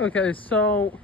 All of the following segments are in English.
Okay, so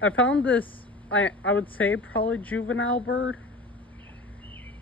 I found this. I would say probably juvenile bird,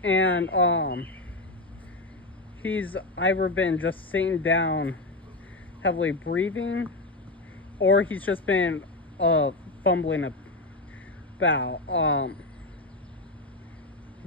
and he's either been just sitting down, heavily breathing, or he's just been fumbling about.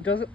Doesn't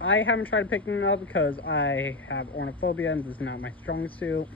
I haven't tried picking him up because I have ornithobia and this is not my strong suit.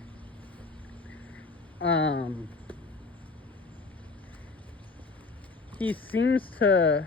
Um, he seems to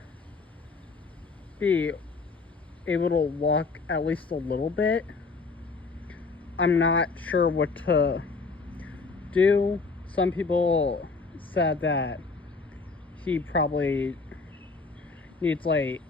be able to walk at least a little bit. I'm not sure what to do. Some people said that he probably needs like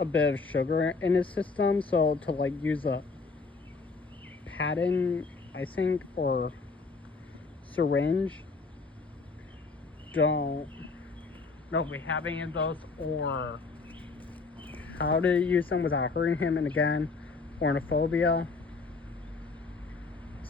a bit of sugar in his system, so to like use a patent, I think, or syringe. Don't know if we have any of those or how to use them without hurting him. And again, ornithobia.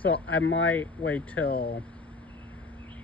So I might wait till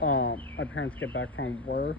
my parents get back from work.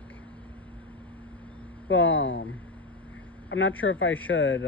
I'm not sure if I should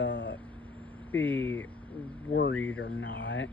be worried or not.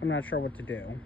I'm not sure what to do.